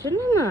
শোনো মা,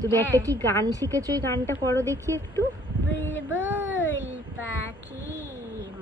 তুমি একটা কি গান শিখেছো, ওই গানটা করো দেখি একটু। বুলবুল পাখি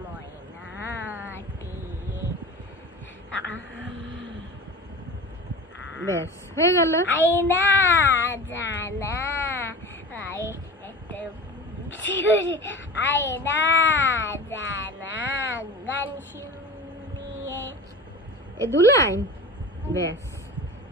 ময়নাটি, ব্যাস হয়ে গেল। আয়না জানা আয়না জানা গান শুনিয়ে। এ দু লাইন, ব্যাস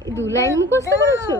এই দু লাইন মুখস্থ করেছো?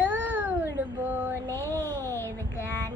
দূর বনের গান,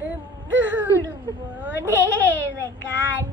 দূর বনের গান।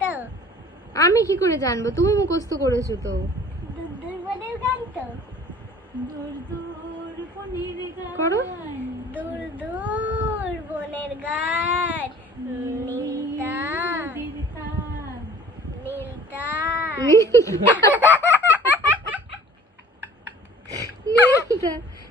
তো আমি কি করে জানবো? তুমি মুখস্থ করেছো তো। দূর বনের গান তো করো। দূর দূর বনের গান, নীলতা নীলতা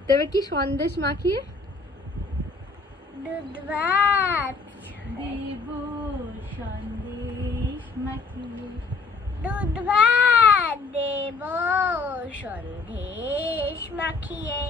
তবে কি সন্দেশ মাখিয়ে দুধ ভাত দেব সন্দেশ মাখিয়ে, দুধ ভাত দেব সন্দেশ মাখিয়ে।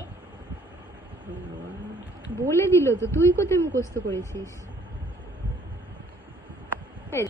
বলে দিল তো, তুই কোথায় মুখস্থ করেছিস?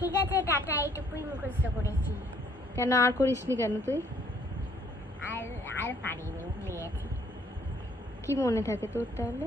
ঠিক আছে টাটা, এইটুকুই মুখস্থ করেছি। কেন আর করিসনি কেন তুই? আর আর পারিনি, ভুলে গেছি। কি মনে থাকে তোর তাহলে?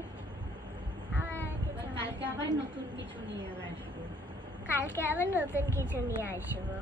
কালকে আবার নতুন কিছু নিয়ে আসবো। কালকে আবার নতুন কিছু নিয়ে আসবো।